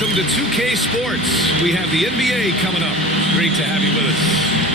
welcome to 2K Sports. We have the NBA coming up. Great to have you with us.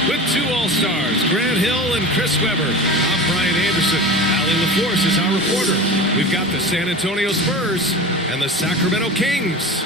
With two All-Stars, Grant Hill and Chris Webber. I'm Brian Anderson. Allie LaForce is our reporter. We've got the San Antonio Spurs and the Sacramento Kings.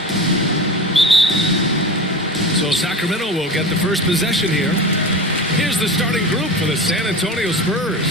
So Sacramento will get the first possession here. Here's the starting group for the San Antonio Spurs.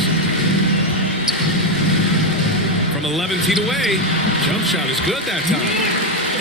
From 11 feet away, jump shot is good that time.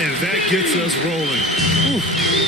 And that gets us rolling. Ooh,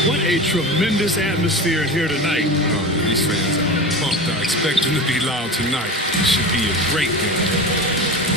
what a tremendous atmosphere in here tonight. Oh, these fans are pumped. I expect them to be loud tonight. It should be a great game.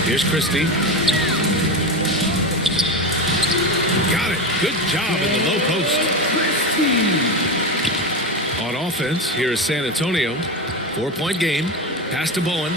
Here's Christie. Got it. Good job in the low post. On offense, here is San Antonio. 4-point game. Pass to Bowen.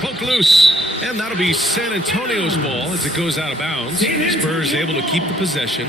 Poke loose. And that'll be San Antonio's ball as it goes out of bounds. Spurs able to keep the possession.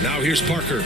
Now here's Parker.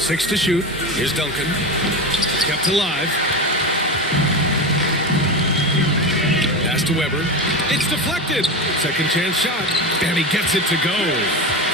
6 to shoot. Here's Duncan. Kept alive. Pass to Webber. It's deflected. Second chance shot. And he gets it to go.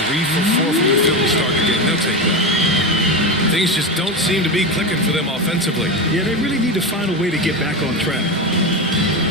3 for 4 from the Philly start again. They'll take that. Things just don't seem to be clicking for them offensively. Yeah, they really need to find a way to get back on track.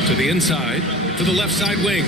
To the inside, to the left side wing.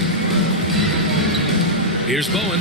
Here's Bowen.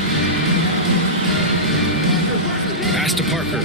Pass to Parker.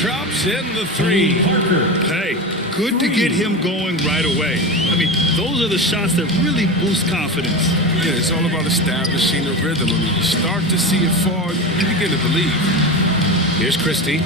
Drops in the 3. Parker. Hey, good to get him going right away. I mean, those are the shots that really boost confidence. Yeah, it's all about establishing a rhythm. I mean, you start to see it fall, you begin to believe. Here's Christie.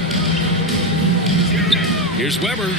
Here's Webber.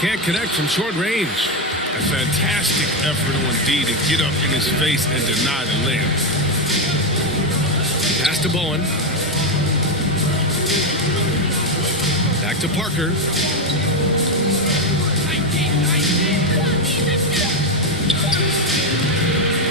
Can't connect from short range. A fantastic effort on D to get up in his face and deny the layup. Pass to Bowen. Back to Parker.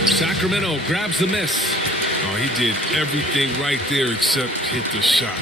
Sacramento grabs the miss. Oh, he did everything right there except hit the shot.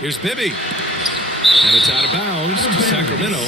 Here's Bibby. And it's out of bounds to Sacramento.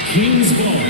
Kings ball.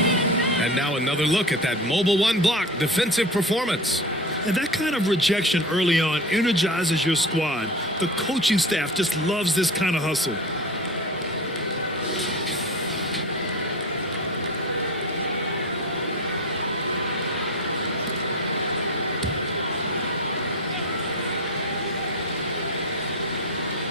And now another look at that mobile one block defensive performance. And that kind of rejection early on energizes your squad. The coaching staff just loves this kind of hustle.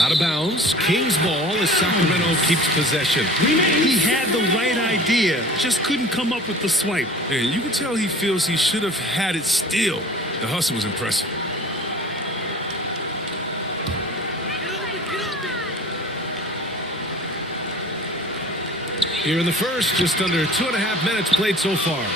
Out of bounds. Kings ball as Sacramento keeps possession. He had the right idea, just couldn't come up with the swipe. And you can tell he feels he should have had it still. The hustle was impressive. Here in the first, just under 2.5 minutes played so far.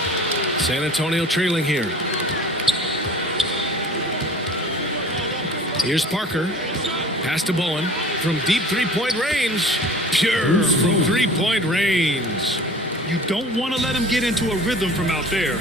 San Antonio trailing here. Here's Parker. Pass to Bowen from deep three-point range. Pure from three-point range. You don't want to let him get into a rhythm from out there.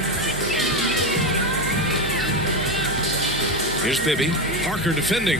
Here's Bibby. Parker defending.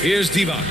Here's Divac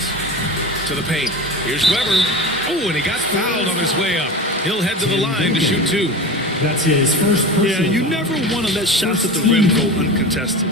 to the paint. Here's Webber. Oh, and he got fouled on his way up. He'll head to the line to shoot 2. That's his first personal. Yeah, you never want to let shots at the rim go uncontested.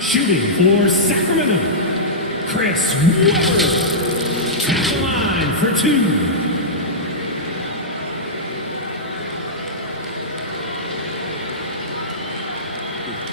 Shooting for Sacramento, Chris Webber. At the line for 2.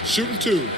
Shooting 2.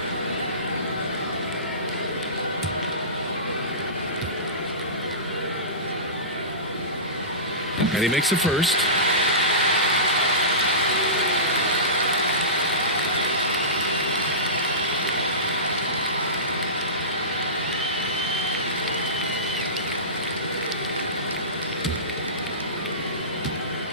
And he makes the first.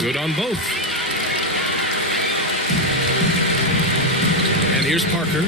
Good on both. And here's Parker.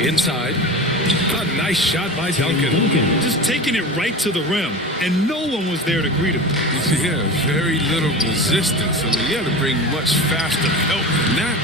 Inside. A nice shot by Duncan. Just taking it right to the rim, and no one was there to greet him. Yeah, very little resistance. I mean, you had to bring much faster help than that.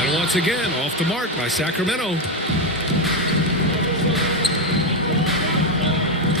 And once again, off the mark by Sacramento.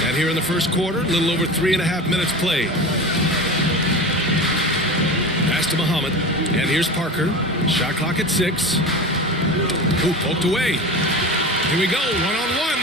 And here in the first quarter, a little over 3.5 minutes played. Pass to Muhammad. And here's Parker. Shot clock at 6. Ooh, poked away. Here we go, one-on-one.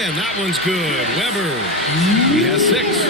And that one's good. Weber, he has 6.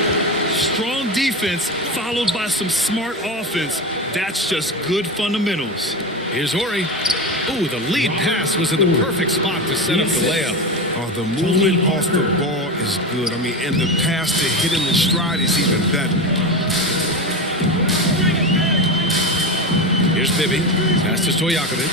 Strong defense followed by some smart offense. That's just good fundamentals. Here's Ori. Ooh, the lead pass was in the perfect spot to set up the layup. Oh, the movement off the ball is good. I mean, and the pass to hit him in stride is even better. Here's Bibby. Pass to Stojakovic.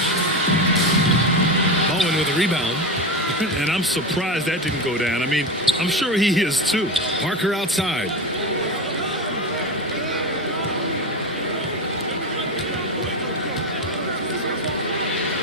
Bowen with a rebound. And I'm surprised that didn't go down. I mean, I'm sure he is too. Parker outside.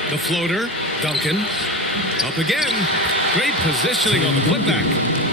The floater. Duncan. Up again. Great positioning on the putback.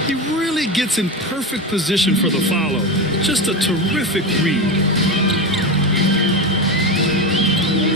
He really gets in perfect position for the follow. Just a terrific read.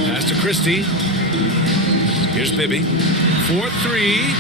Pass to Christie. Here's Bibby. 4-3.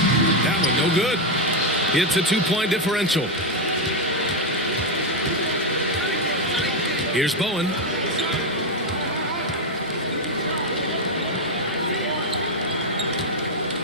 That one no good. It's a 2-point differential. Here's Bowen.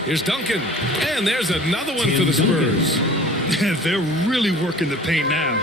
Here's Duncan. And there's another one for the Spurs. They're really working the paint now.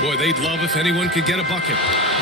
Boy, they'd love if anyone could get a bucket.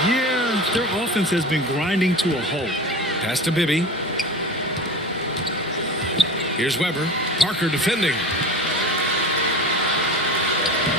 Yeah, their offense has been grinding to a halt. Pass to Bibby. Here's Weber. Parker defending.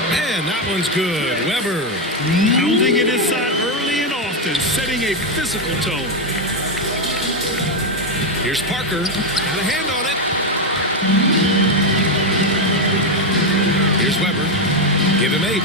And that one's good. Weber. Pounding it inside early and often, setting a physical tone. Here's Parker. Got a hand on it. Here's Weber. Give him 8.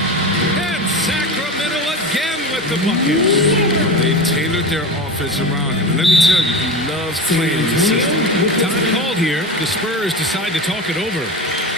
And Sacramento again with the buckets. They tailored their offense around him. And let me tell you, he loves playing in the system. Time called here. The Spurs decide to talk it over.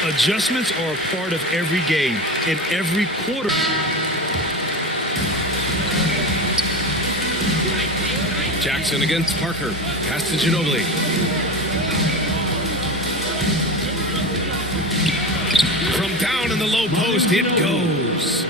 Adjustments are a part of every game, in every quarter. Jackson against Parker. Pass to Ginobili. From down in the low post, it goes.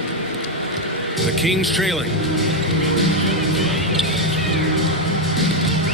The Kings trailing.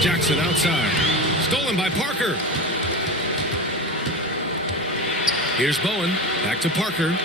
Jackson outside. Stolen by Parker. Here's Bowen. Back to Parker.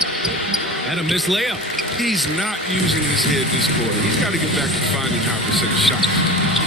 And a missed layup. He's not using his head this quarter. He's got to get back to finding how to set a shot.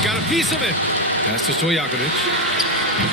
Got a piece of it. Pass to Stojakovic.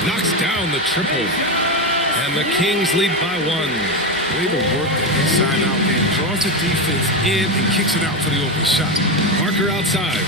Knocks down the triple. And the Kings lead by 1. Way to work the inside-out game. Draws the defense in and kicks it out for the open shot. Parker outside.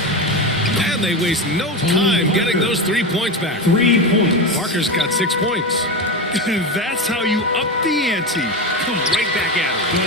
And they waste no time getting those 3 points back. 3 points. Parker's got 6 points. That's how you up the ante. Come right back at it.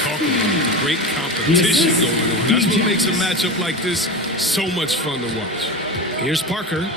Talk about great competition going on. That's what makes a matchup like this so much fun to watch. Here's Parker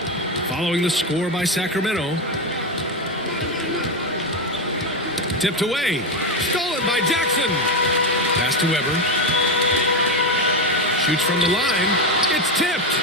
following the score by Sacramento. Tipped away. Stolen by Jackson. Pass to Weber. Shoots from the line. It's tipped.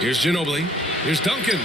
Here's Ginobili. Here's Duncan.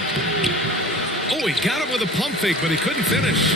Oh, he got him with a pump fake, but he couldn't finish.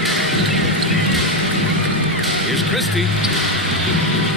Here's Christie.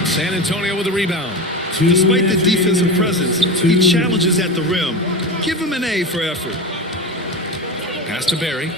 San Antonio with a rebound. Despite the defensive presence, he challenges at the rim. Give him an A for effort. Pass to Barry.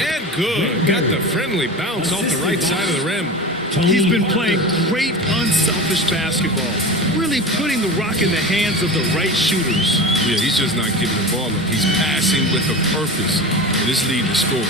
And good. Got the friendly bounce off the right side of the rim. He's been playing great, unselfish basketball. Really putting the rock in the hands of the right shooters. Yeah, he's just not giving the ball up. He's passing with a purpose. And this lead to scores.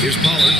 Here's Pollard.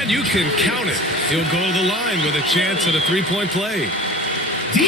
And you can count it. He'll go to the line with a chance at a 3-point play.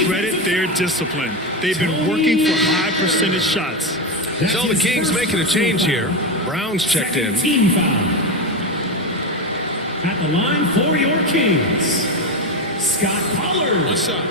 Credit their discipline. They've been working for high percentage shots. So the Kings making a change here. Brown's checked in. Team foul. At the line for your Kings, Scott Pollard. What's up?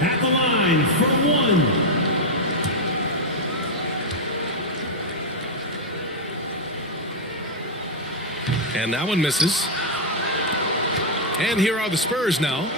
At the line for 1. And that one misses. And here are the Spurs now.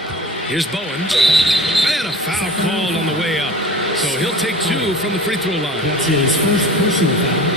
Here's Bowen. And a foul called on the way up. So he'll take 2 from the free throw line. That's his first personal foul.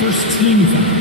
First team foul.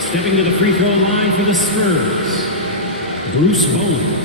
Stepping to the free throw line for the Spurs, Bruce Bowen.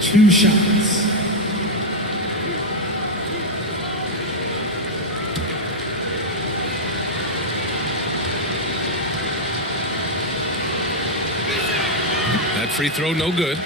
2 shots. That free throw, no good.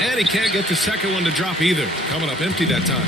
And he can't get the second one to drop either. Coming up empty that time.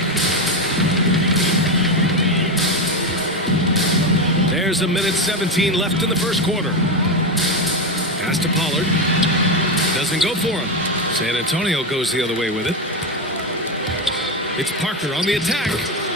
There's 1:17 left in the first quarter. Pass to Pollard. Doesn't go for him. San Antonio goes the other way with it. It's Parker on the attack.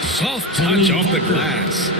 Soft touch off the glass.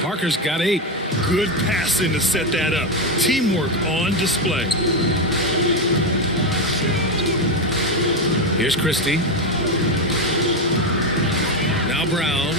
Parker's got 8. Good passing to set that up. Teamwork on display. Here's Christie. Now Brown.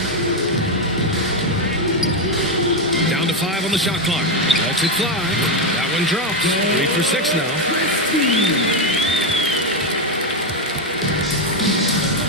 Down to 5 on the shot clock. Lets it fly. That one drops. 3 for 6 now.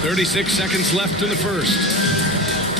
36 seconds left in the first.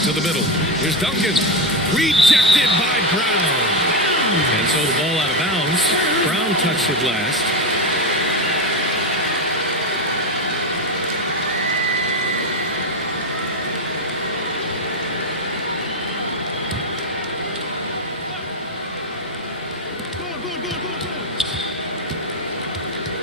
To the middle. Here's Duncan. Rejected by Brown. And so the ball out of bounds. Brown touched it last.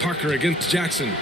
Parker against Jackson.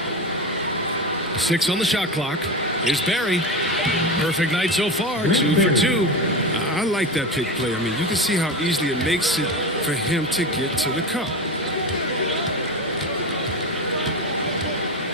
6 on the shot clock. Here's Barry. Perfect night so far. 2 for 2. I like that pick play. I mean, you can see how easily it makes it for him to get to the cup.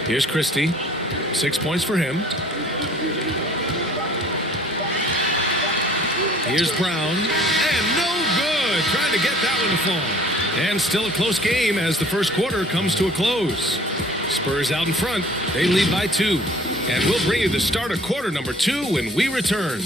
Here's Christie. 6 points for him. Here's Brown. And no good. Trying to get that one to fall. And still a close game as the first quarter comes to a close. Spurs out in front. They lead by 2. And we'll bring you the start of quarter number 2 when we return.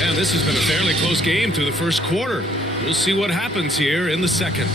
And this has been a fairly close game through the first quarter. We'll see what happens here in the second.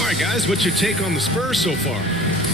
All right, guys, what's your take on the Spurs so far?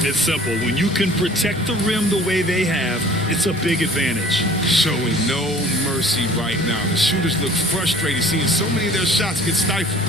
It's simple. When you can protect the rim the way they have, it's a big advantage. Showing no mercy right now. The shooters look frustrated seeing so many of their shots get stifled.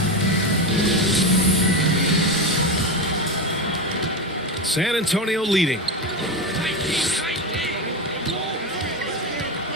San Antonio leading.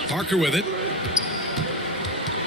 Parker with it.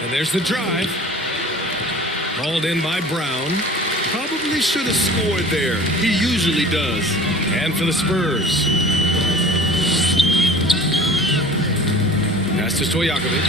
And there's the drive. Hauled in by Brown. Probably should have scored there. He usually does. And for the Spurs. Pass to Stojakovic.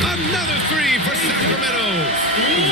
Another 3 for Sacramento.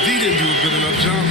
D didn't do a good enough job.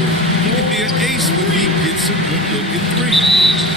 He could be an ace when he gets a good look at 3.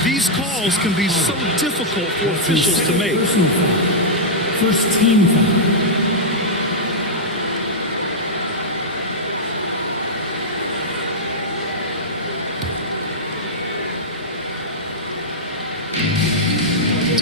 These calls can be so difficult for officials to make. Personal foul. First team foul.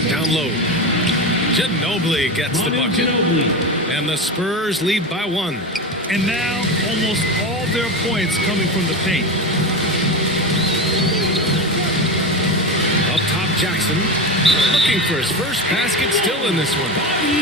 Down low. Ginobili gets the bucket. And the Spurs lead by 1. And now almost all their points coming from the paint. Up top, Jackson. Looking for his first basket, still in this one.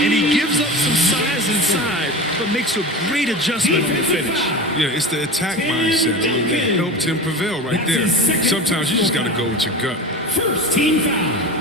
And he gives up some size inside, but makes a great adjustment on the finish. Yeah, it's the attack mindset. I mean, that helped him prevail right there. Sometimes you just got to go with your gut. First team foul.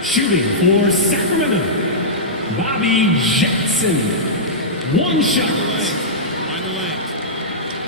Shooting for Sacramento, Bobby Jackson. 1 shot. Find the lane.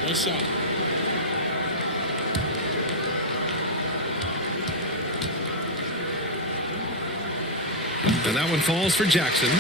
1 shot. And that one falls for Jackson.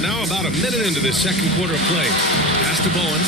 we're now about a minute into this second quarter of play. Pass to Bowen.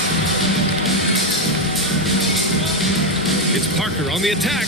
It's Parker on the attack.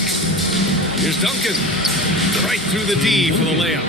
Here's Duncan. Right through the D for the layup.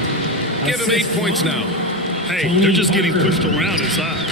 Give him 8 points now. Hey, they're just getting pushed around inside.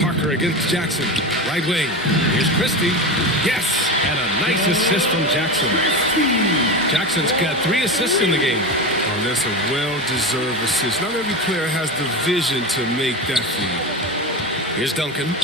Parker against Jackson. Right wing. Here's Christie. Yes! And a nice assist from Jackson. Jackson's got 3 assists in the game. Oh, that's a well-deserved assist. Not every player has the vision to make that feed. Here's Duncan.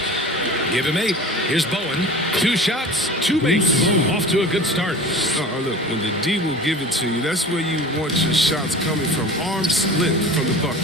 Give him 8. Here's Bowen. 2 shots, 2 makes. Off to a good start. Oh, look, when the D will give it to you, that's where you want your shots coming from. Arm's length from the bucket.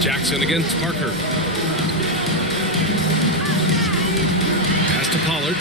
Jackson against Parker. Pass to Pollard.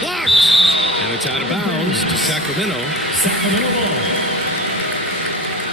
Blocked! And it's out of bounds to Sacramento. Sacramento ball.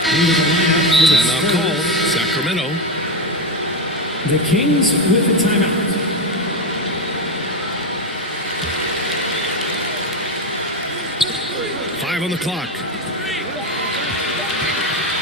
Into the lineup for the Timeout Spurs. called. Sacramento. The Kings with the timeout. Five on the clock.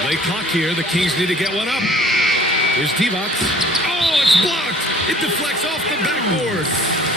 Late clock here. The Kings need to get one up. Here's Divac. Oh, it's blocked. It deflects off the backboard.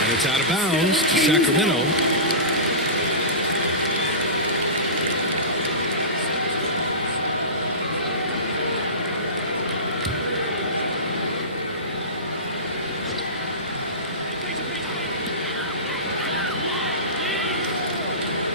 And it's out of bounds to Sacramento.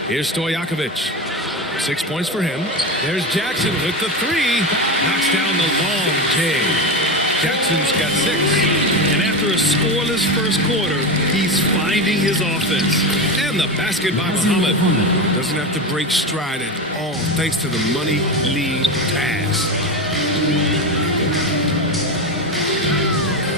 Here's Stojakovic. 6 points for him. There's Jackson with the 3. Knocks down the long J. Jackson's got 6. And after a scoreless first quarter, he's finding his offense. And the basket by Muhammad. Doesn't have to break stride at all, thanks to the money lead pass.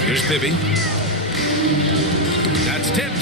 Here's Bibby. That's tipped.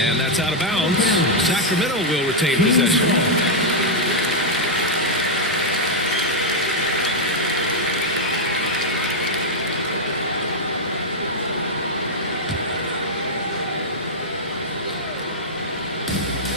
And that's out of bounds. Sacramento will retain possession.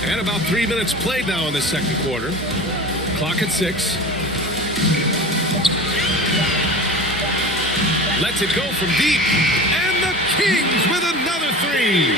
And about 3 minutes played now in the second quarter. Clock at 6. Lets it go from deep. And the Kings with another 3.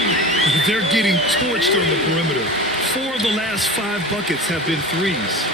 They're getting torched on the perimeter. 4 of the last 5 buckets have been threes.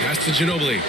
Pass to Ginobili.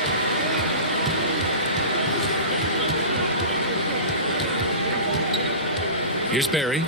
Here's Barry.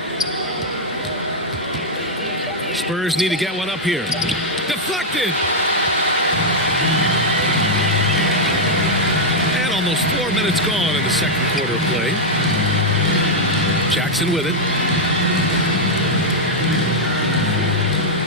Spurs need to get one up here. Deflected. And almost 4 minutes gone in the second quarter of play. Jackson with it.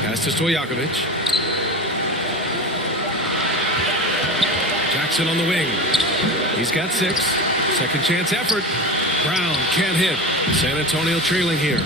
Pass to Stojakovic. Jackson on the wing. He's got 6. Second chance effort. Brown can't hit. San Antonio trailing here.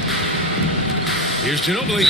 Here's Ginobili.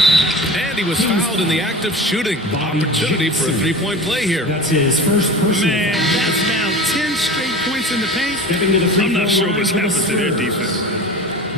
And he was fouled in the act of shooting. Opportunity for a 3-point play here. That's his first personal. Man, that's now 10 straight points in the paint. Stepping to the free I'm not throw sure line what's for the happened to their Spurs. defense.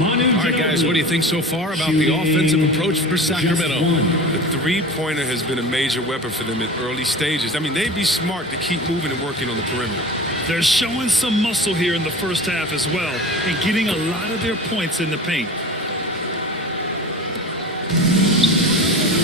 All right, guys, what do you think so far about the offensive approach for Sacramento? The three-pointer has been a major weapon for them in early stages. I mean, they'd be smart to keep moving and working on the perimeter. They're showing some muscle here in the first half as well and getting a lot of their points in the paint.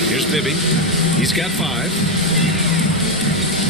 Here's Bibby. He's got 5.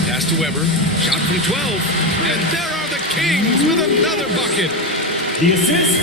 Pass to Weber. Shot from 12. And there are the Kings with another bucket. The assist,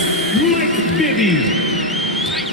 Mike Bibby.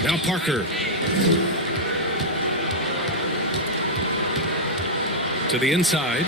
Now Parker. To the inside.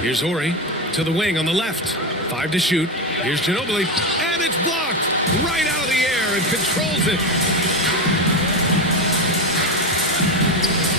Here's Ori. To the wing on the left. 5 to shoot. Here's Ginobili. And it's blocked. Right out of the air and controls it.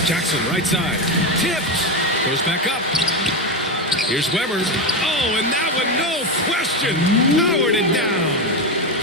Jackson, right side. Tipped. Goes back up. Here's Weber. Oh, and that one, no question. Powered it down.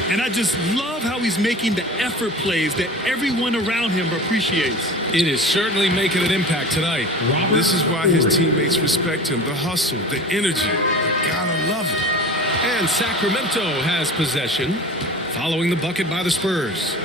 And I just love how he's making the effort plays that everyone around him appreciates. It is certainly making an impact tonight. This is why his teammates respect him. The hustle, the energy. You gotta love it. And Sacramento has possession, following the bucket by the Spurs.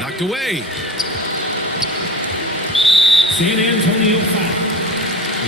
Knocked knocked away. San Antonio foul.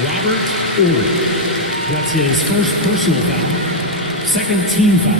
Robert Ory. That's his first personal foul. Second team foul.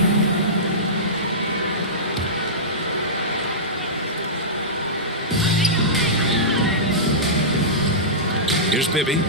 Here's Bibby.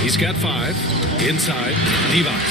He's got 5. Inside. Divac.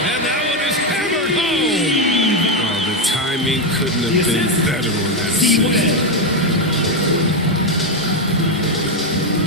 And that one is hammered home. Oh, the timing couldn't have been better on that assist.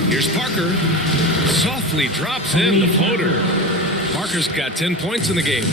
Here's Parker. Softly drops in the floater. Parker's got 10 points in the game.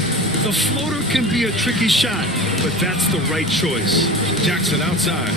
The floater can be a tricky shot, but that's the right choice. Jackson outside.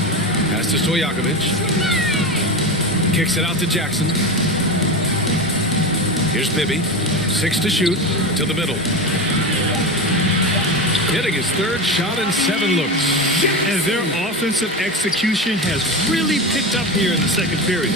Pass to Stojakovic. Kicks it out to Jackson. Here's Bibby. 6 to shoot. To the middle. Hitting his 3rd shot in 7 looks. And their offensive execution has really picked up here in the second period.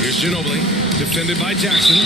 Here's Ginobili. Defended by Jackson.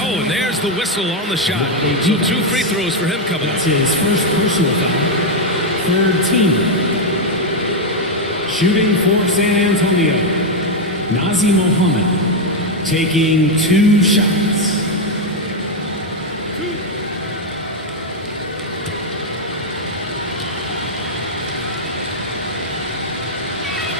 Oh, and there's the whistle on the shot. So 2 free throws for him coming up. That's his first personal foul. 3rd team. Shooting for San Antonio. Nazi Mohammed taking 2 shots.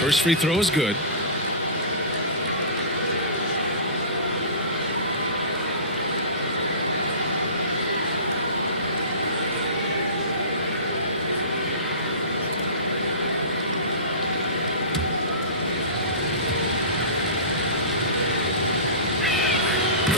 First free throw is good.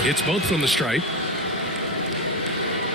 It's both from the stripe.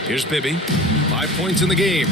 Here's Bibby. 5 points in the game.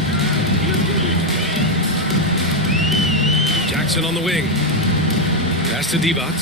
Jackson on the wing. Pass to Divac.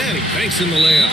And he banks in the layup.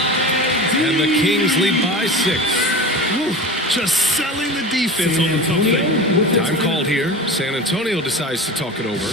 And the Kings lead by 6. Woo, just selling the defense on the tough thing. Time called here. San Antonio decides to talk it over.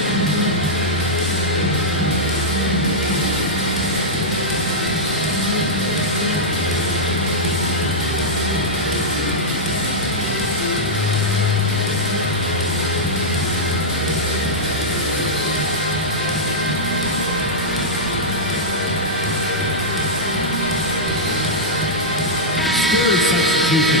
Substitution.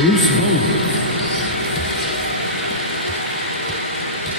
Bruce Bowen.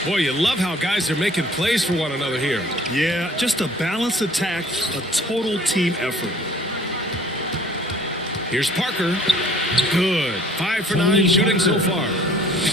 Boy, you love how guys are making plays for one another here. Yeah, just a balanced attack, a total team effort. Here's Parker. Good. 5 for 9 shooting so far.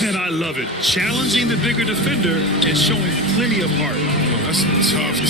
And I love it. Challenging the bigger defender and showing plenty of heart. Oh, that's a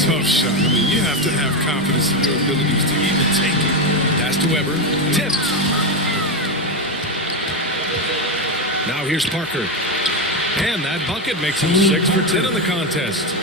tough shot. I mean, you have to have confidence in your abilities to even take it. Pass to Weber. Tipped. Now here's Parker. And that bucket makes him 6 for 10 in the contest.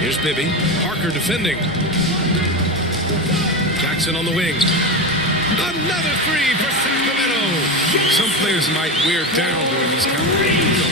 Here's Bibby. Parker defending. Jackson on the wing. Another 3 for Sacramento. Some players might wear down during these kind of games.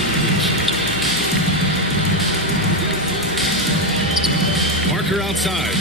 Parker outside.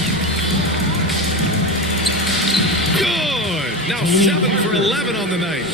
Good. Now 7 for 11 on the night.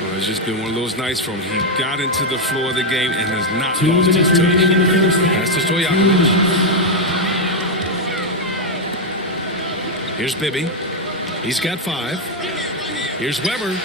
Well, it's just been one of those nights from he got into the floor of the game and has not 2 lost his minutes remaining touch. in the first half. Pass to Stojakovic. Here's Bibby. He's got 5. Here's Weber.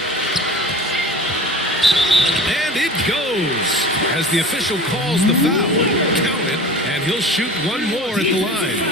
And it goes. As the official calls the foul, count it, and he'll shoot one more at the line.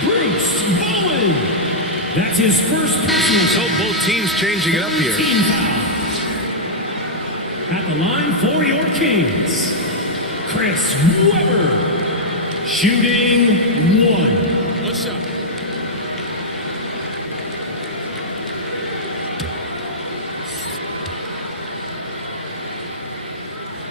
Bruce Bowen. That's his first personal. So both teams changing it up here. Team foul. At the line for your Kings, Chris Weber. Shooting 1. What's up?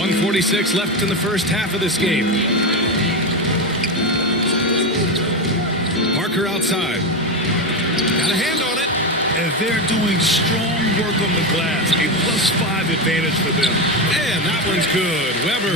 1:46 left in the first half of this game. Parker outside. Got a hand on it. And they're doing strong work on the glass. A +5 advantage for them. And that one's good. Weber,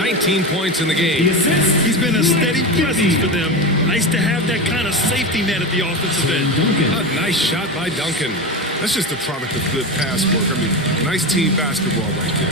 19 points in the The game. assist. He's been a steady presence for them. Nice to have that kind of safety net at the offensive end. Duncan. A nice shot by Duncan. That's just a product of good pass work. I mean, nice team basketball right there.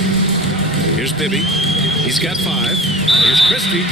Here's Bibby. He's got 5. Here's Christie.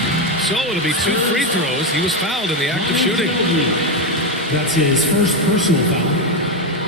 So it'll be 2 free throws. He was fouled in the act of shooting. That's his first personal foul.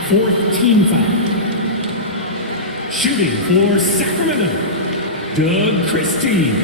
4th team foul. Shooting for Sacramento, Doug Christie.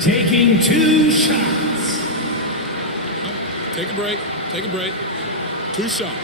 Taking 2 shots. Take a break. Take a break. 2 shots.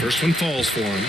First one falls for him.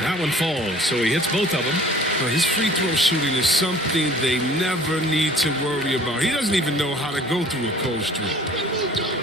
That one falls, so he hits both of them. Well, his free throw shooting is something they never need to worry about. He doesn't even know how to go through a cold streak.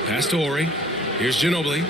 Pass to Ori. Here's Ginobili.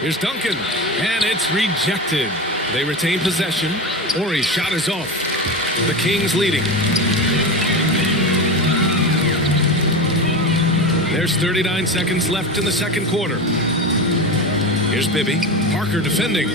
Here's Duncan. And it's rejected. They retain possession. Ori's shot is off. The Kings leading. There's 39 seconds left in the second quarter. Here's Bibby. Parker defending.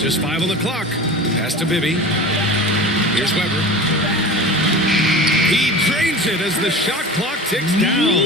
Just 5 on the clock. Pass to Bibby. Here's Weber. He drains it as the shot clock ticks down.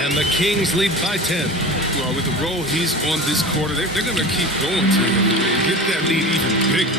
And the Kings lead by 10. Well, with the role he's on this quarter, they're going to keep going to him and get that lead even bigger.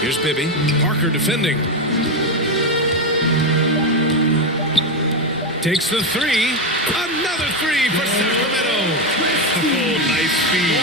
Here's Bibby. Parker defending. Takes the 3. Another 3 for Sacramento. Oh, nice speed.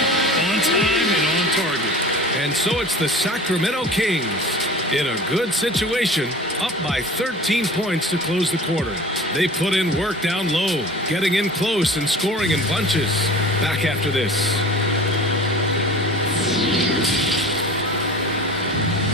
On time and on target. And so it's the Sacramento Kings in a good situation, up by 13 points to close the quarter. They put in work down low, getting in close and scoring in bunches. Back after this.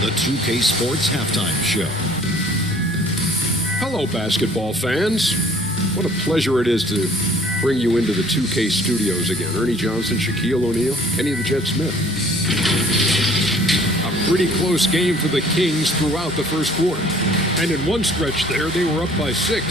The 2K Sports Halftime Show. Hello, basketball fans. What a pleasure it is to bring you into the 2K studios again. Ernie Johnson, Shaquille O'Neal, Kenny the Jet Smith. A pretty close game for the Kings throughout the first quarter. And in one stretch there, they were up by 6.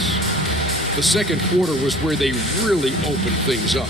The second quarter was where they really opened things up.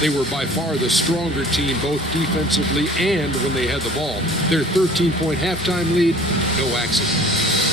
They were by far the stronger team, both defensively and when they had the ball. Their 13-point halftime lead, no accident.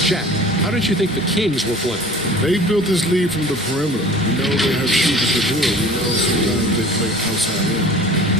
Shaq, how did you think the Kings were playing? They built this lead from the perimeter. We know they have shooters to do it. We know sometimes they play outside in.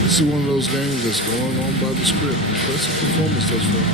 This is one of those games that's going on by the script. Impressive performance thus far.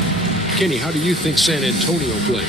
Kenny, how do you think San Antonio played?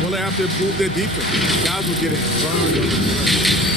Well, they have to improve their defense. Guys were getting burned.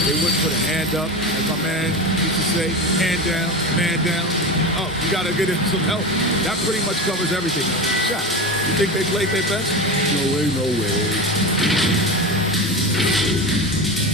They wouldn't put a hand up. As my man used to say, hand down, man down. Oh, you got to get him some help. That pretty much covers everything. Shot. You think they played their best? No way, no way.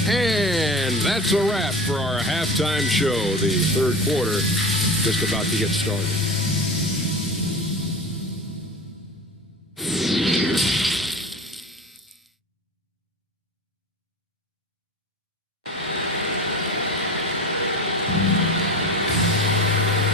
And that's a wrap for our halftime show. The third quarter just about to get started.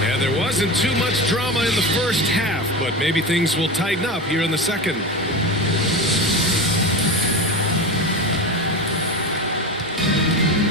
And there wasn't too much drama in the first half, but maybe things will tighten up here in the second.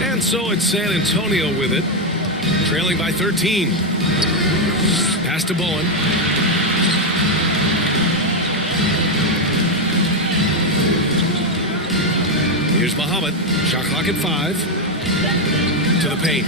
And so it's San Antonio with it, trailing by 13. Pass to Bowen. Here's Muhammad. Shot clock at 5. To the paint.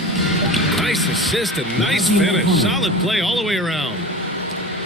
Nice assist and nice finish. Solid play all the way around.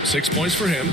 6 points for him.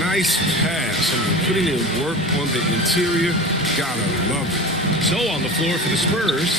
Nice pass. I mean, putting in work on the interior. Gotta love it. So on the floor for the Spurs.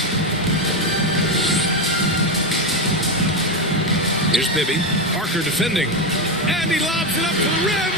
Here's Bibby. Parker defending. And he lobs it up to the rim.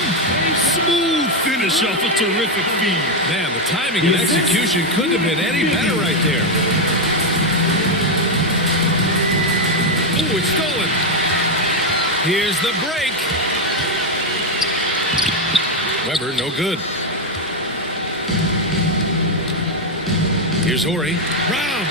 Smooth finish off a terrific feed. Man, the timing and execution couldn't have been any better right there. Ooh, it's stolen. Here's the break. Weber, no good. Here's Horry. Brown.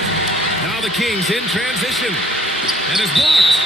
Now the Kings in transition. And it's blocked.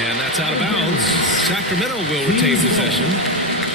And that's out of bounds. Sacramento will retain possession.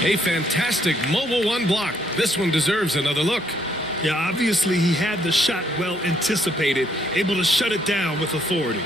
A fantastic mobile one block. This one deserves another look. Yeah, obviously he had the shot well anticipated, able to shut it down with authority.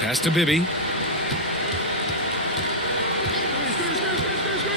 Pass to Bibby.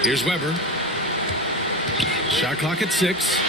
Here's Weber. Shot clock at 6.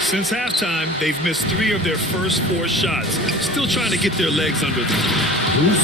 Since halftime, they've missed 3 of their first 4 shots. Still trying to get their legs under them.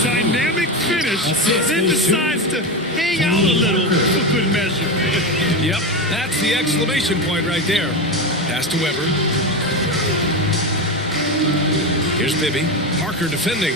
Dynamic finish, then decides to hang out a little for good measure. Yep, that's the exclamation point right there. Pass to Weber. Here's Bibby. Parker defending.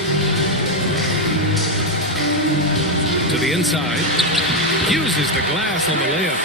To the inside. Uses the glass on the layup.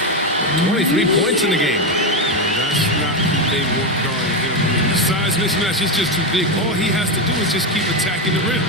23 points in the game. That's not who they want guarding him. I mean, the size mismatch is just too big. All he has to do is just keep attacking the rim.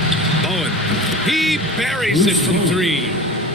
Bowen. He buries it from 3.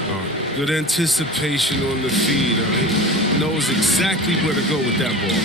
Oh, good anticipation on the feed. He knows exactly where to go with that ball.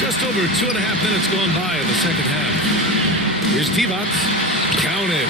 Just over 2.5 minutes gone by in the second half. Here's Divac. Counted.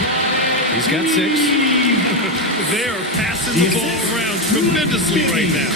He's got 6. They are passing the ball around tremendously right now.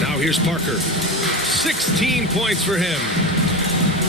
Now here's Parker. 16 points for him.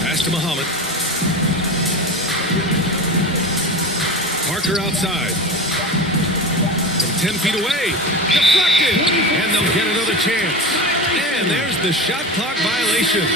Pass to Muhammad. Parker outside. From 10 feet away. Deflected. And they'll get another chance. And there's the shot clock violation.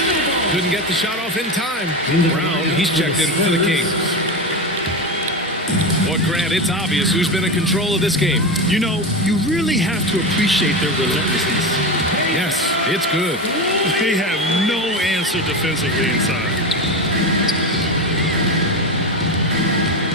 Couldn't get the shot off in time. Brown, he's checked in for the Kings. Boy, Grant, it's obvious who's been in control of this game. You know, you really have to appreciate their relentlessness. Yes, it's good. They have no answer defensively inside.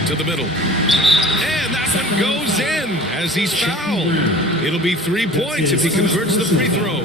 To the middle. And that one goes in as he's fouled. It'll be 3 points if he converts the free throw.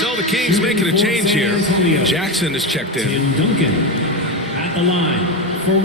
So the Kings making a change here. Jackson is checked in. Tim Duncan at the line for 1.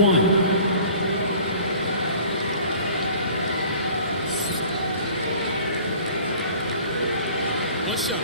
One shot.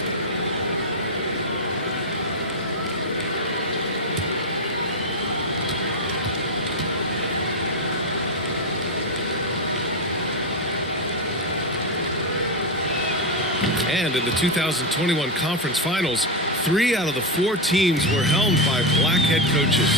And in the 2021 conference finals, 3 out of the 4 teams were helmed by black head coaches.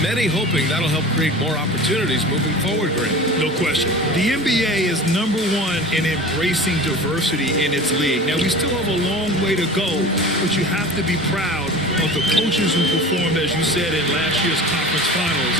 Many hoping that'll help create more opportunities moving forward, Grant. No question. The NBA is number 1 in embracing diversity in its league. Now, we still have a long way to go, but you have to be proud of the coaches who performed, as you said, in last year's conference finals.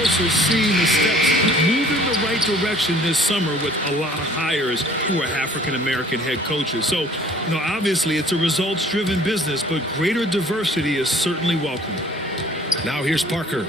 Also seeing the steps move in the right direction this summer with a lot of hires who are African-American head coaches. So, you know, obviously it's a results-driven business, but greater diversity is certainly welcome. Now here's Parker.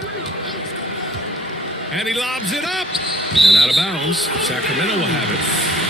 And he lobs it up. And out of bounds. Sacramento will have it.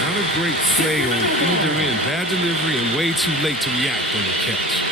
Not a great play on either end. Bad delivery and way too late to react on the catch.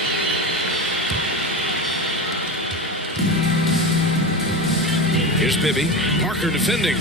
Here's Bibby. Parker defending.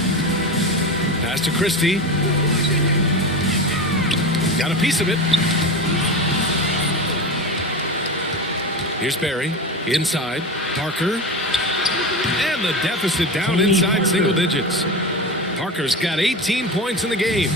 Pass to Christie. Got a piece of it. Here's Barry. Inside. Parker. And the deficit down inside single digits. Parker's got 18 points in the game.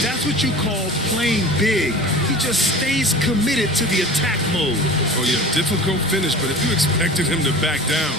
That's what you call playing big. He just stays committed to the attack mode. Oh, yeah, difficult finish, but if you expected him to back down,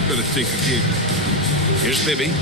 you better think again. Here's Bibby.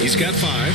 He's got 5.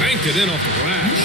Banked it in off the glass.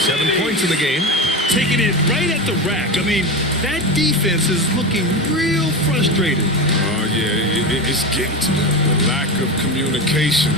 7 points in the game. Taking it right at the rack. I mean, that defense is looking real frustrated. Oh, yeah, it's getting to them. The lack of communication,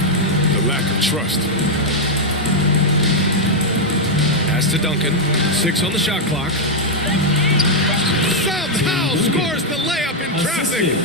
the lack of trust. Pass to Duncan. 6 on the shot clock. Somehow scores the layup in traffic.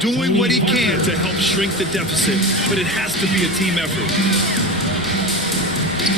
Doing what he can to help shrink the deficit, but it has to be a team effort.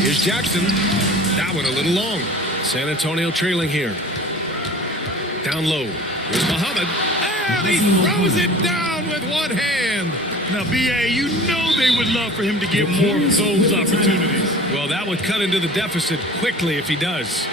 Here's Jackson. That one a little long. San Antonio trailing here. Down low. Here's Muhammad. And he throws it down with one hand. Now, B.A., you know they would love for him to get more of those opportunities. Well, that would cut into the deficit quickly if he does.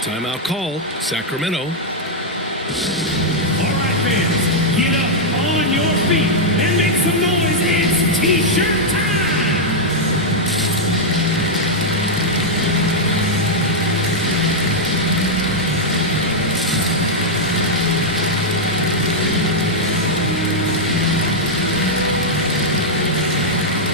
Timeout call, Sacramento. All right, fans, get up on your feet and make some noise. It's T-shirt time.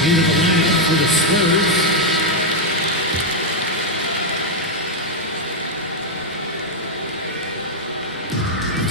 Into the lineup for the SPURS.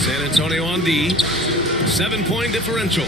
San Antonio on D. 7-point differential.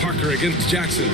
Parker against Jackson.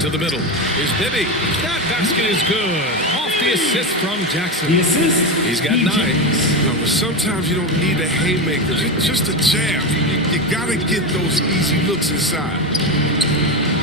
To the middle. Here's Bibby. That basket is good. Off the assist from Jackson. The assist. He's got 9. No, but sometimes you don't need a haymaker. Just a jab. You got to get those easy looks inside.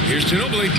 Here's Ginobili.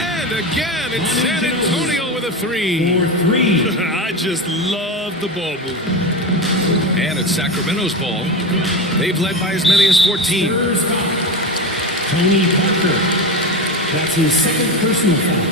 And again, it's San Antonio with a 3. For 3. I just love the ball movement. And it's Sacramento's ball. They've led by as many as 14. SPURS foul. Tony Parker. That's his second personal foul.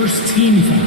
First team foul.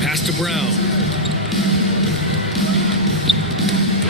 Pass to Brown.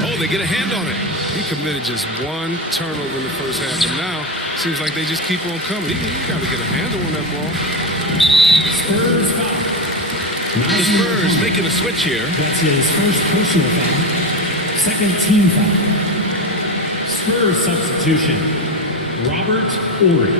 Oh, they get a hand on it. He committed just 1 turnover in the first half, and now seems like they just keep on coming. You got to get a handle on that ball. SPURS foul. The Spurs making a switch here. That's his first personal foul. Second team foul. SPURS substitution. Robert Ory.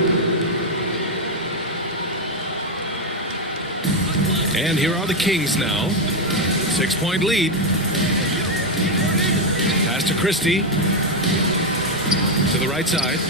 And here are the Kings now. 6-point lead. Pass to Christie. To the right side.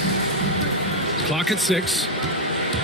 Clock at 6.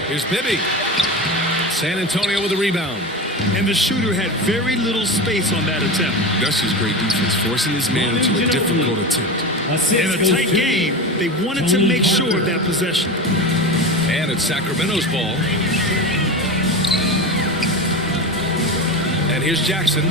Here's Bibby. San Antonio with a rebound. And the shooter had very little space on that attempt. That's just great defense, forcing his man into a difficult attempt. In a tight game, they wanted to make sure of that possession. And it's Sacramento's ball. And here's Jackson.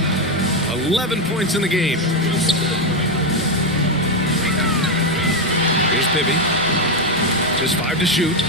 11 points in the game. Here's Bibby. Just 5 to shoot.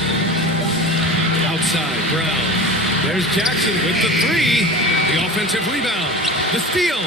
Outside, Brown. There's Jackson with the 3. The offensive rebound. The steal.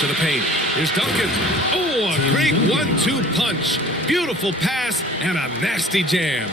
To the paint. Here's Duncan. Oh, a great 1-2 punch. Beautiful pass and a nasty jam.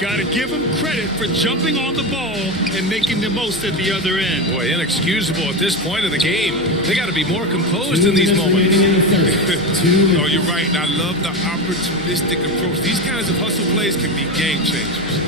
Got to give him credit for jumping on the ball and making the most at the other end. Boy, inexcusable at this point of the game. They got to be more composed in these moments. No, you're right, and I love the opportunistic approach. These kinds of hustle plays can be game changers.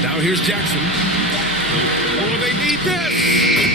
Now here's Jackson. Oh, they need this.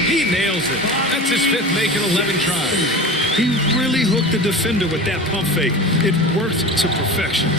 He nails it. That's his 5th make in 11 tries. He really hooked the defender with that pump fake. It worked to perfection.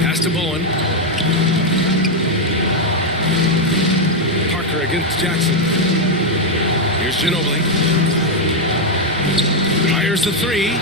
Pass to Bowen. Parker against Jackson. Here's Ginobili. Fires the 3.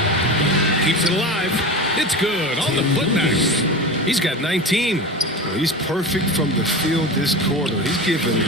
Keeps it alive. It's good on the putbacks. He's got 19. Well, he's perfect from the field this quarter. He's giving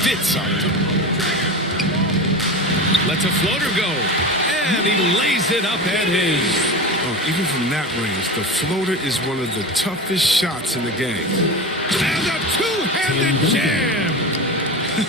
fits out there. Lets a floater go. And he lays it up and in. Oh, even from that range, the floater is one of the toughest shots in the game. And a two-handed jam.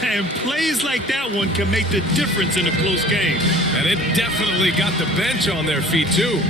And plays like that one can make the difference in a close game. And it definitely got the bench on their feet, too.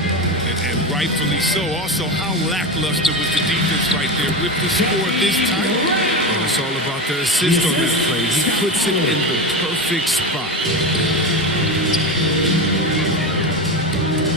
And rightfully so. Also, how lackluster was the defense right there with the score this time? Oh, it's all about the assist on that play. He puts it in the perfect spot.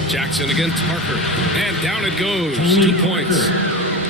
Jackson against Parker. And down it goes. 2 points.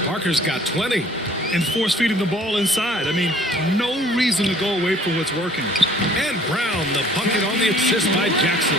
Parker's got 20. And force feeding the ball inside. I mean, no reason to go away from what's working. And Brown, the bucket on the assist by Jackson.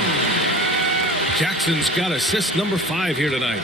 Jackson's got assist number 5 here tonight.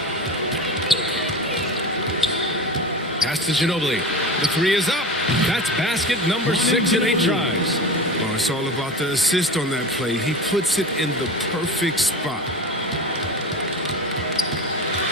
Pass to Ginobili. The 3 is up. That's basket number 6 in 8 tries. Oh, it's all about the assist on that play. He puts it in the perfect spot.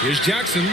Here's Jackson.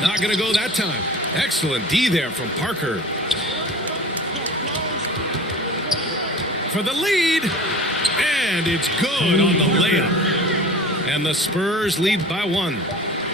Not going to go that time. Excellent D there from Parker. For the lead. And it's good on the layup. And the Spurs lead by 1.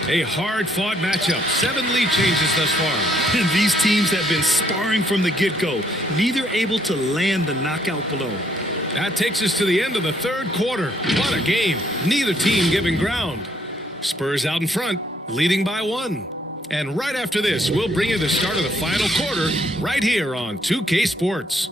A hard-fought matchup. 7 lead changes thus far. And these teams have been sparring from the get-go. Neither able to land the knockout blow. That takes us to the end of the 3rd quarter. What a game. Neither team giving ground. Spurs out in front, leading by 1. And right after this, we'll bring you the start of the final quarter right here on 2K Sports.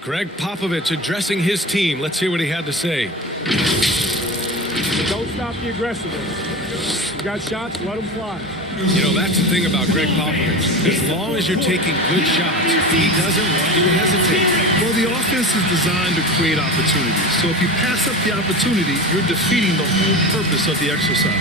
Greg Popovich addressing his team. Let's hear what he had to say. Don't stop the aggressiveness. You got shots, let them fly. You know, that's the thing about Greg Popovich. As long as you're taking good shots, he doesn't want you to hesitate. Well, the offense is designed to create opportunities. So if you pass up the opportunity, you're defeating the whole purpose of the exercise.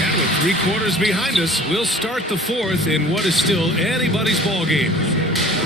And with 3 quarters behind us, we'll start the 4th in what is still anybody's ball game.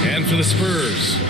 And for the Spurs,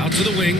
out to the wing.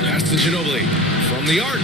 Pass to Ginobili from the arc.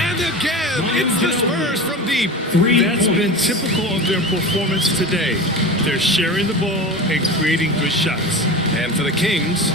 And again, it's the Spurs from deep. That's been typical of their performance today. They're sharing the ball and creating good shots. And for the Kings,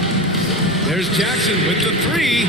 there's Jackson with the 3.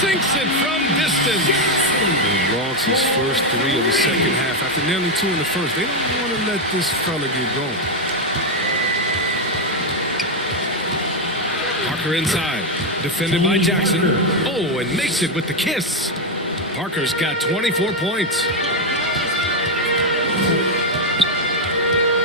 Sinks it from distance. He logs his first 3 of the second half after nearly 2 in the first. They don't want to let this fella get going. Parker inside, defended by Jackson. Oh, and makes it with the kiss. Parker's got 24 points.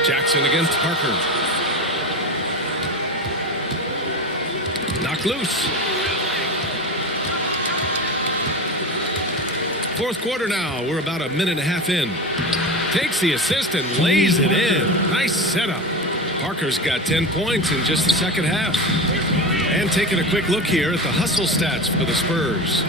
Jackson against Parker. Knocked loose. 4th quarter now. We're about a minute and a half in. Takes the assist and lays it in. Nice setup. Parker's got 10 points in just the second half. And taking a quick look here at the hustle stats for the Spurs.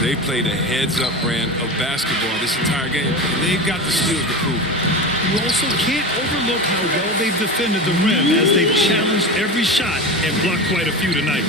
They played a heads-up brand of basketball this entire game. And they've got the skills to prove it. You also can't overlook how well they've defended the rim as they've challenged every shot and blocked quite a few tonight.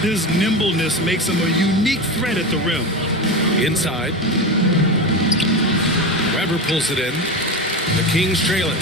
His nimbleness makes him a unique threat at the rim. Inside. Weber pulls it in. The Kings trailing.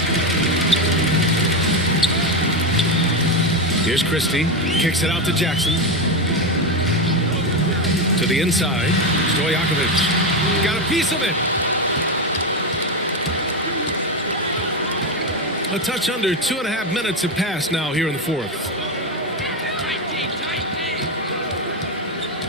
Here's Christie. Kicks it out to Jackson. To the inside. Stojakovic. Got a piece of it. A touch under 2.5 minutes have passed now here in the 4th.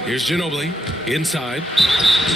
Here's Ginobili. Inside.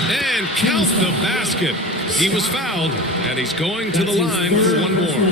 And count the basket. He was fouled, and he's going to the line for 1 more.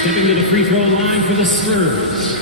Stepping to the free throw line for the Spurs,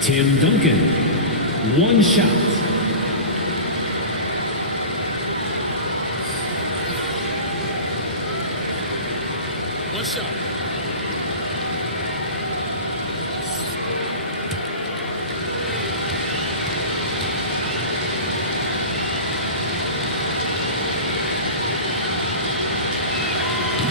Tim Duncan. 1 shot. One shot.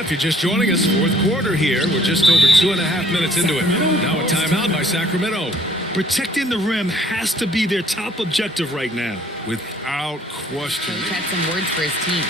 If you're just joining us, fourth quarter here. We're just over 2.5 minutes into it. Now a timeout by Sacramento. Protecting the rim has to be their top objective right now. Without question. Coach had some words for his team.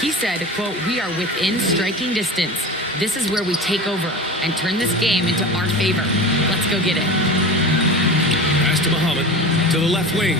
He said, quote, "We are within striking distance. This is where we take over and turn this game into our favor. Let's go get it." Pass to Muhammad to the left wing.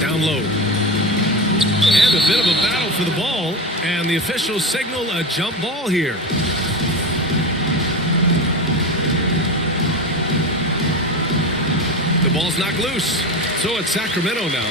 Down low. And a bit of a battle for the ball. And the officials signal a jump ball here. The ball's knocked loose. So it's Sacramento now.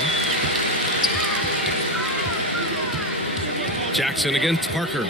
Jackson against Parker.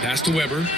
Pass to Weber.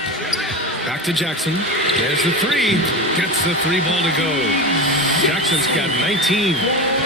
Back to Jackson. There's the three. Gets the three ball to go. Jackson's got 19.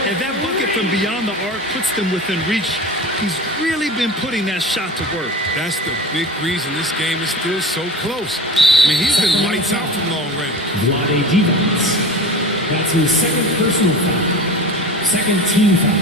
And that bucket from beyond the arc puts them within reach. He's really been putting that shot to work. That's the big reason this game is still so close. I mean, he's been lights out from long range. Vlade Divac. That's his second personal foul. Second team foul.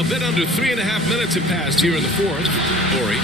A bit under 3.5 minutes have passed here in the fourth. Horry.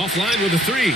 Offline with a three.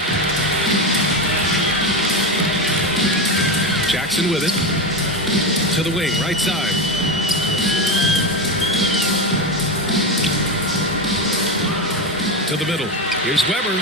Jackson with it. To the wing, right side. To the middle. Here's Weber.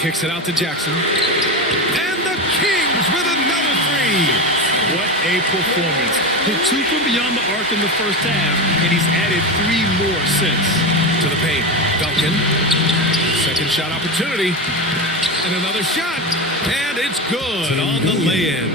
Kicks it out to Jackson. And the Kings with another three. What a performance. Hit two from beyond the arc in the first half, and he's added three more since. To the paint. Duncan. Second shot opportunity. And another shot. And it's good on the lay-in.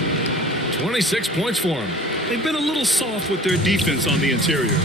26 points for him. They've been a little soft with their defense on the interior.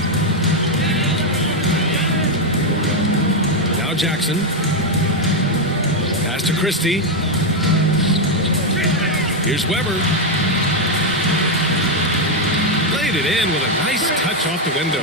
Now Jackson. Pass to Christie. Here's Weber. Laid it in with a nice touch off the window.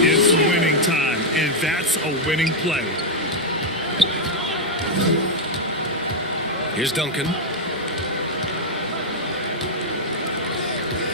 It's winning time, and that's a winning play. Here's Duncan.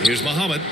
Here's Muhammad.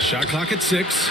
Shot clock at 6.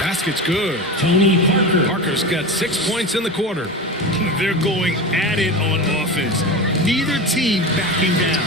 Basket's good. Tony Parker. Parker's got 6 points in the quarter. They're going at it on offense. Neither team backing down.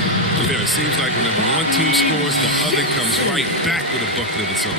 It seems like whenever one team scores, the other comes right back with a bucket of its own.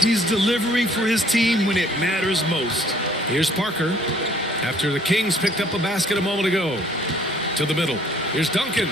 He's delivering for his team when it matters most. Here's Parker. After the Kings picked up a basket a moment ago. To the middle. Here's Duncan.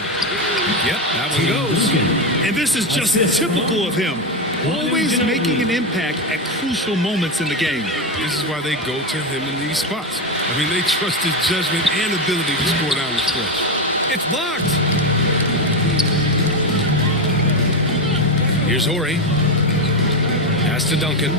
Yep, that one goes. And this is just typical of him. Always making an impact at crucial moments in the game. This is why they go to him in these spots. I mean, they trust his judgment and ability to score down the stretch. It's blocked. Here's Horry. Pass to Duncan.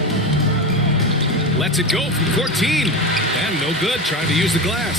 Lets it go from 14. And no good, trying to use the glass.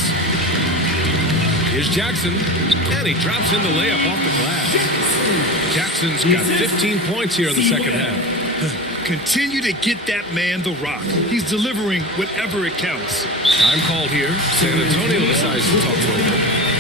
Here's Jackson. And he drops in the layup off the glass. Jackson's got 15 points here in the second half. Continue to get that man the rock. He's delivering whatever it counts. Time called here. San Antonio decides to talk over.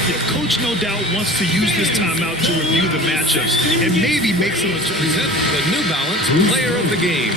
Yeah, coach no doubt wants to use this timeout to review the matchups and maybe make some adjustments. Present the New Balance Player of the Game.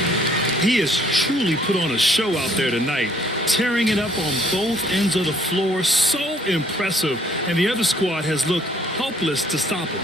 He has truly put on a show out there tonight, tearing it up on both ends of the floor. So impressive, and the other squad has looked helpless to stop him.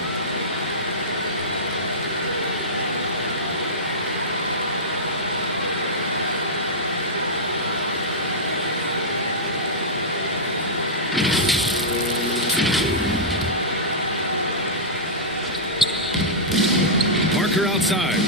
Parker outside.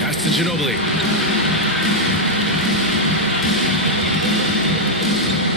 Pass to Ginobili.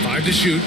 5 to shoot.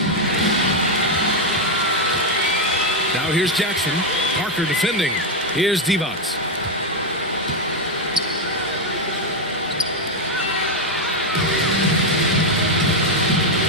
Now here's Jackson. Parker defending. Here's Divac.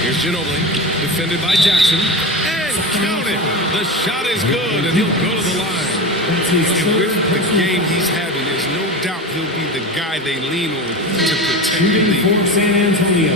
Here's Ginobili. Defended by Jackson. And count it. The shot is good, and he'll go to the line. And with the game he's having, there's no doubt he'll be the guy they lean on to protect the Shooting lead. for San Antonio,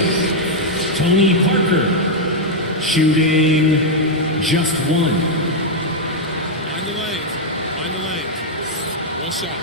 Tony Parker. Shooting just one. Find the lanes. Find the lanes. One shot.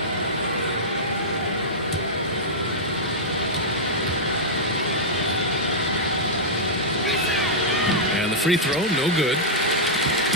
And the free throw, no good.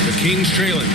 The Kings trailing.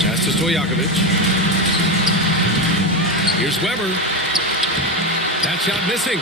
Pass to Stojakovic. Here's Weber. That shot missing.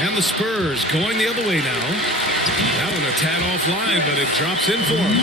And the Spurs going the other way now. That one a tad offline, but it drops in for him.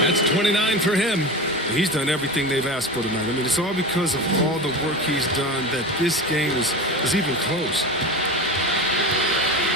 That's 29 for him. He's done everything they've asked for tonight. I mean, it's all because of all the work he's done that this game is even close.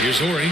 Here's Horry.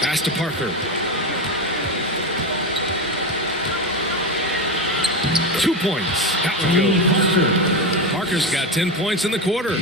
Pass to Parker. 2 points. That one goes. Parker's got 10 points in the quarter.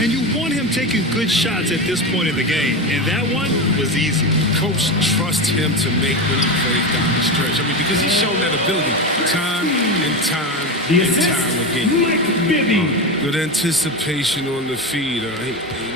And you want him taking good shots at this point in the game. And that one was easy. Coach trusts him to make when he plays down the stretch. I mean, because he's shown that ability time and time and time again. Good anticipation on the feed. He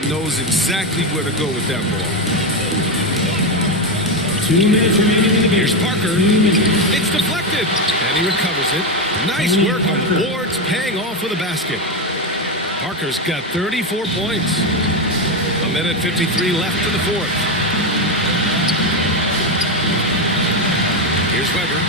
knows exactly where to go with that ball. 2 minutes remaining in the game. Here's Parker. It's deflected. And he recovers it. Nice work on the boards, paying off with a basket. Parker's got 34 points. 1:53 left in the fourth. Here's Weber.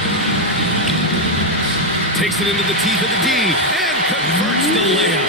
Takes it into the teeth of the D and converts the layup.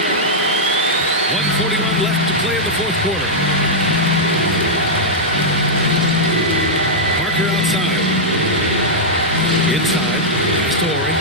1:41 left to play in the fourth quarter. Parker outside. Inside. Pass to Horry.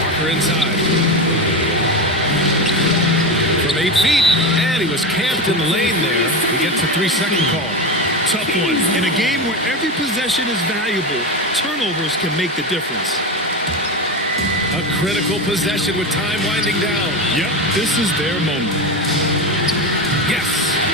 Parker inside. From 8 feet. And he was camped in the lane there. He gets a 3-second call. Tough one. In a game where every possession is valuable, turnovers can make the difference. A critical possession with time winding down. Yep, this is their moment. Yes,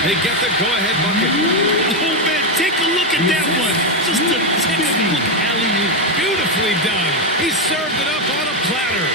they get the go-ahead bucket. Oh, man, take a look at that one. Just a textbook alley-oop. Beautifully done. He served it up on a platter.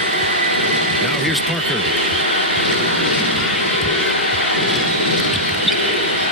Now here's Parker.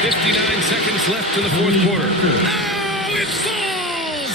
59 seconds left in the fourth quarter. Oh, it falls!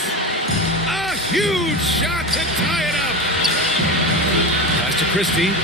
A huge shot to tie it up. Pass to Christie.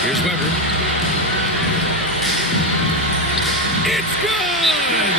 Here's Weber. It's good!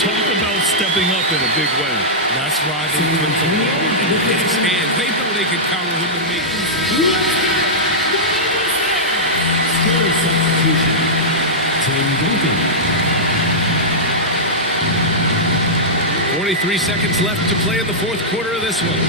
Talk about stepping up in a big way. That's why they put the ball in his hands. They know they can count on him to make it. Substitution. Tim Duncan. 43 seconds left to play in the fourth quarter of this one.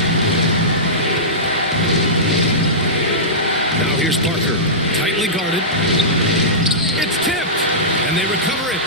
Now here's Parker. Tightly guarded. It's tipped. And they recover it.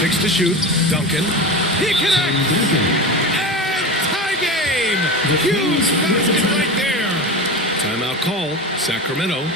6 to shoot. Duncan. He connects. And tie game. Huge basket right there. Timeout call. Sacramento.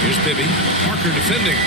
Here's Bibby. Parker defending.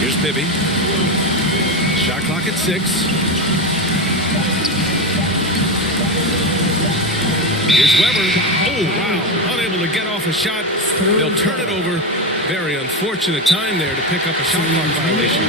Here's Bibby. Shot clock at 6. Here's Weber. Oh, wow. Unable to get off a shot. They'll turn it over. Very unfortunate time there to pick up a shot clock violation.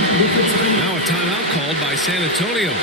Now a timeout called by San Antonio.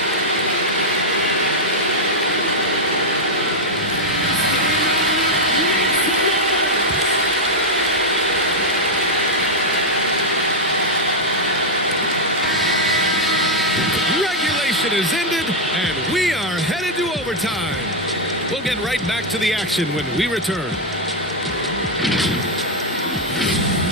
Regulation is ended, and we are headed to overtime. We'll get right back to the action when we return.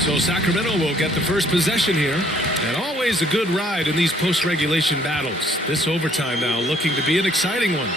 So Sacramento will get the first possession here. And always a good ride in these post-regulation battles. This overtime now looking to be an exciting one.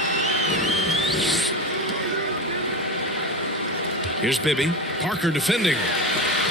Here's Bibby. Parker defending.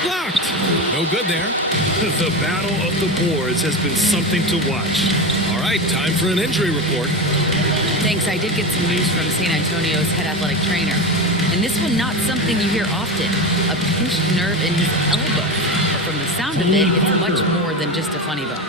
Blocked. No good there. The battle of the boards has been something to watch. All right, time for an injury report. Thanks. I did get some news from San Antonio's head athletic trainer. And this one, not something you hear often. A pinched nerve in his elbow. But from the sound of it, it's much more than just a funny bone.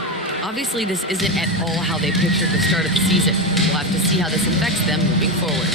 Obviously, this isn't at all how they pictured the start of the season. We'll have to see how this affects them moving forward.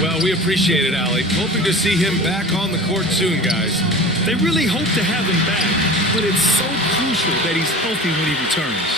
Well, we appreciate it, Allie. Hoping to see him back on the court soon, guys. They really hope to have him back, but it's so crucial that he's healthy when he returns.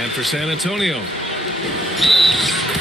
And for San Antonio,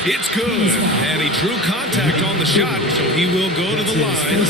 it's good. And he drew contact on the shot, so he will go to the line. A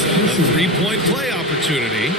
three-point play opportunity.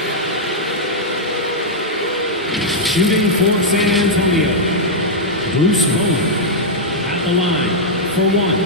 Shooting for San Antonio, Bruce Bowen at the line for one.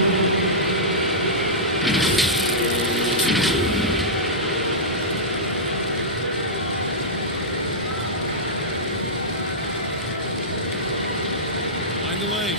Mind the lane.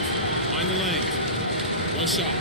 Mind the lane. One shot.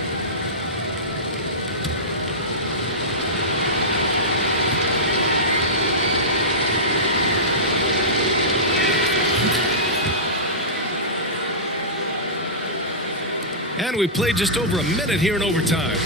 And we played just over a minute here in overtime.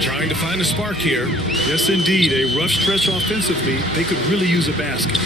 Trying to find a spark here. Yes, indeed. A rough stretch offensively. They could really use a basket.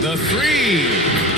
The three.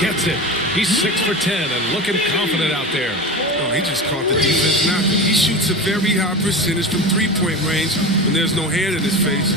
Gets it. He's 6 for 10 and looking confident out there. Oh, he just caught the defense knocking. He shoots a very high percentage from three-point range when there's no hand in his face.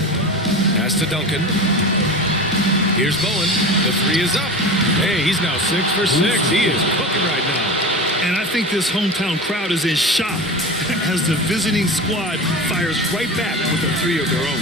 Pass to Duncan. Here's Bowen. The three is up. Hey, he's now 6 for 6. He is cooking right now. And I think this hometown crowd is in shock as the visiting squad fires right back with a three of their own.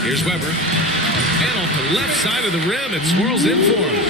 Here's Weber. And off the left side of the rim, it swirls in for him.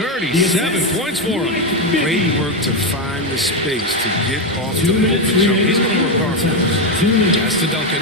37 points for him. Great work to find the space to get off the open jump. He's going to work hard for us. Pass to Duncan.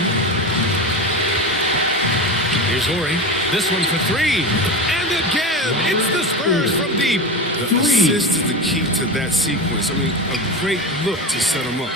Here's Horry. This one for three. And again, it's the Spurs from deep. The assist is the key to that sequence. I mean, a great look to set him up.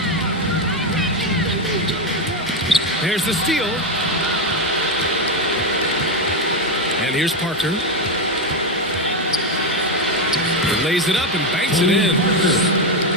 There's the steal. And here's Parker. He lays it up and banks it in.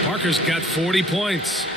Parker's got 40 points.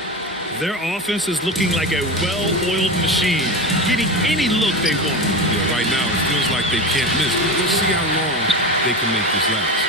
Their offense is looking like a well-oiled machine, getting any look they want. Yeah, right now it feels like they can't miss. We'll see how long they can make this last.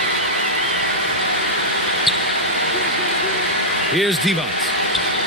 Here's Divac.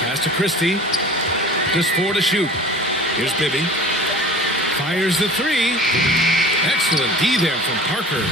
Pass to Christie. Just 4 to shoot. Here's Bibby. Fires the three. Excellent D there from Parker.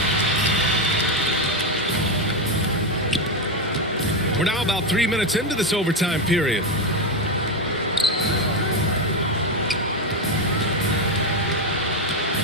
We're now about 3 minutes into this overtime period.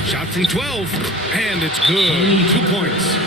Shot from 12, and it's good. 2 points.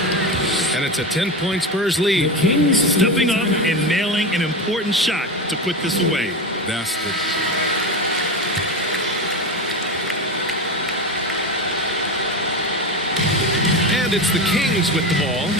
And it's a 10-point Spurs lead. Stepping up and nailing an important shot to put this away. That's the... And it's the Kings with the ball.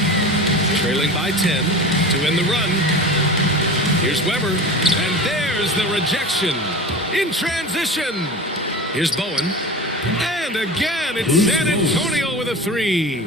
Trailing by 10 to win the run. Here's Weber. And there's the rejection. In transition. Here's Bowen. And again, it's San Antonio with a three.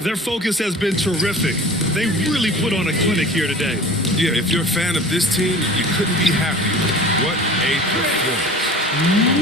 Their focus has been terrific. They really put on a clinic here today. Yeah, if you're a fan of this team, you couldn't be happier. What a performance.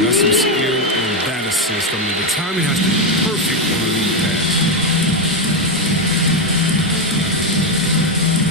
That's some skill on that assist. I mean, the timing has to be perfect on a lead pass.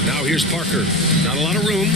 Now here's Parker. Not a lot of room.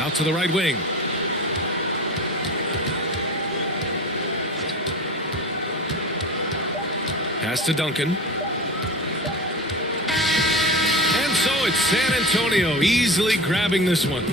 Out to the right wing. Pass to Duncan. And so it's San Antonio easily grabbing this one.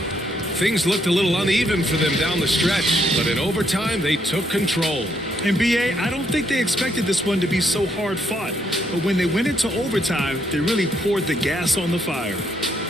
Things looked a little uneven for them down the stretch, but in overtime, they took control. And BA, I don't think they expected this one to be so hard fought. But when they went into overtime, they really poured the gas on the fire.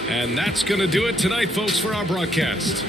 And that's going to do it tonight, folks, for our broadcast.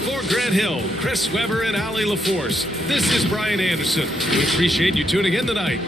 For Grant Hill, Chris Weber, and Allie LaForce, this is Brian Anderson. We appreciate you tuning in tonight.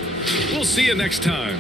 We'll see you next time.